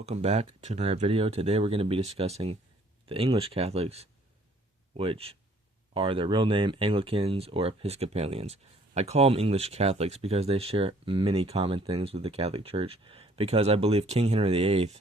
Welcome back to another video. Today we're going to be discussing the English Catholics, which are their real name Anglicans or Episcopalians. I call them English Catholics because they share many common things with the Catholic Church, because I believe King Henry VIII,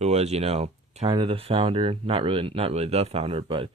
who was, kind of the founder, not really the founder, but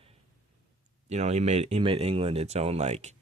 he made England its own like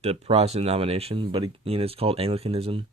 the Protestant denomination, but it's called Anglicanism,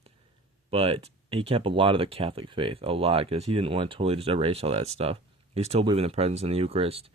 but he kept a lot of the Catholic faith, a lot, because he didn't want to totally just erase all that stuff. He still believed in the presence in the Eucharist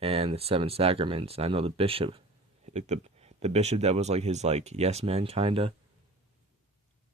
and the seven sacraments. I know the bishop, like the bishop that was like his yes man kinda,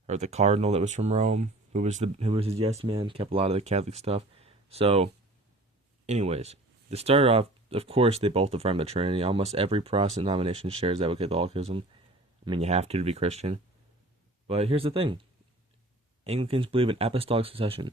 or the cardinal that was from Rome, who was his yes man, kept a lot of the Catholic stuff. So, anyways, to start off, of course, they both affirm the Trinity. Almost every Protestant denomination shares that with Catholicism. I mean, you have to be Christian. But here's the thing. Anglicans believe in apostolic succession.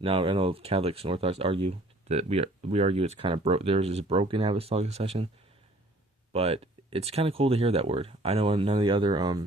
Now, I know Catholics and Orthodox argue that we argue it's kind of there's this broken apostolic succession, but it's kind of cool to hear that word. I know none of the other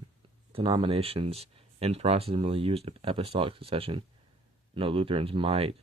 denominations in Protestantism really use apostolic succession. I know Lutherans might,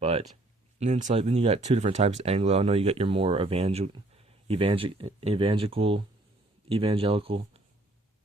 but then it's like then you got two different types of Anglo. I know you got your more evangelical.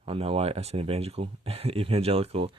I don't know why I said evangelical. Evangelical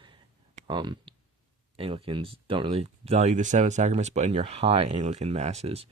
um, Anglicans don't really value the seven sacraments, but in your high Anglican masses,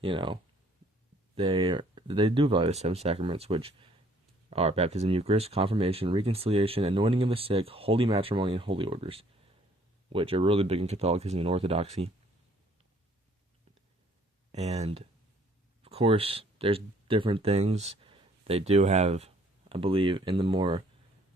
you know, they do value the seven sacraments, which are baptism, Eucharist, confirmation, reconciliation, anointing of the sick, holy matrimony, and holy orders, which are really big in Catholicism and Orthodoxy. And of course, there's different things. They do have, I believe, in the more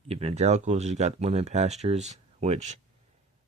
evangelicals, you got women pastors, which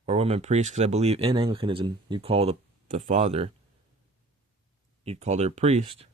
or women priests, because I believe in Anglicanism, you call the father, you'd call their priest,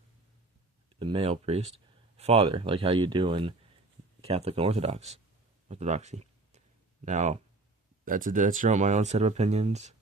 the male priest, father, like how you do in Catholic and Orthodoxy. Now, that's my own set of opinions,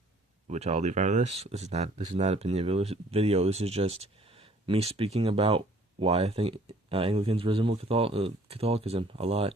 which I'll leave out of this. This is not opinion video. This is just me speaking about why I think Anglicans resemble Catholicism a lot.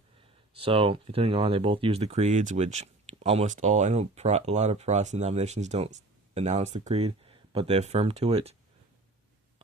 So, continuing on, they both use the creeds, which almost all, I know a lot of Protestant denominations don't announce the creed, but they affirm to it.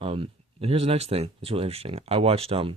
And here's the next thing. It's really interesting. I watched a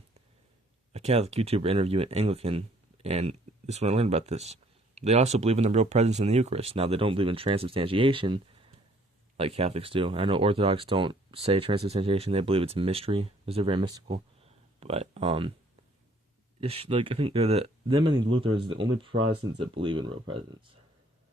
Catholic YouTuber interview an Anglican, and this is when I learned about this. They also believe in the real presence in the Eucharist. Now, they don't believe in transubstantiation like Catholics do. I know Orthodox don't say transubstantiation. They believe it's a mystery because they're very mystical. But I think them and Lutherans are the only Protestants that believe in real presence,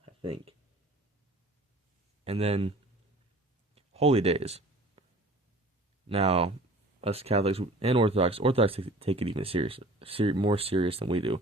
I think. And then holy days. Now, us Catholics and Orthodox take it even more serious than we do.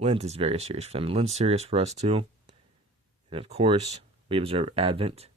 Lent is very serious for them. Lent's serious for us too. And of course, we observe Advent,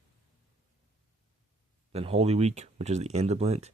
then Holy Week, which is the end of Lent,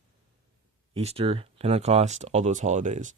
Easter, Pentecost, all those holidays.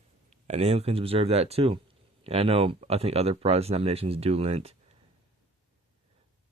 And Anglicans observe that too. And I think other Protestant denominations do Lent.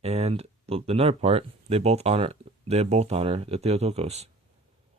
And another part, they both honor the Theotokos,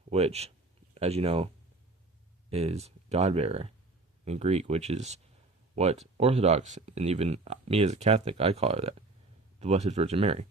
which, as you know, is God-bearer in Greek, which is what Orthodox, and even me as a Catholic, I call her that, the Blessed Virgin Mary.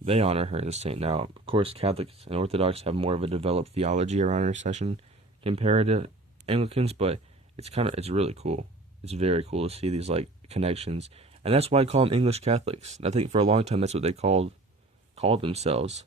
They honor her as a saint. Now, of course, Catholics and Orthodox have more of a developed theology around intercession compared to Anglicans, but it's really cool. It's very cool to see these connections, and that's why I call them English Catholics. I think for a long time that's what they called themselves.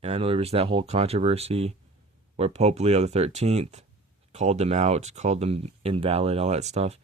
And I know there was that whole controversy where Pope Leo the 13th called them out, called them invalid, all that stuff.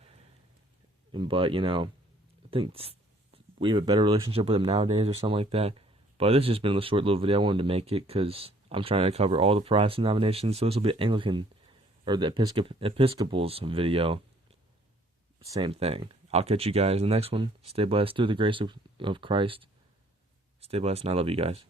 But I think we have a better relationship with them nowadays or something like that. But this has just been a short little video. I wanted to make it because I'm trying to cover all the Protestant denominations. So this will be Anglican or the Episcopal's video. Same thing. I'll catch you guys in the next one. Stay blessed through the grace of Christ. Stay blessed, and I love you guys.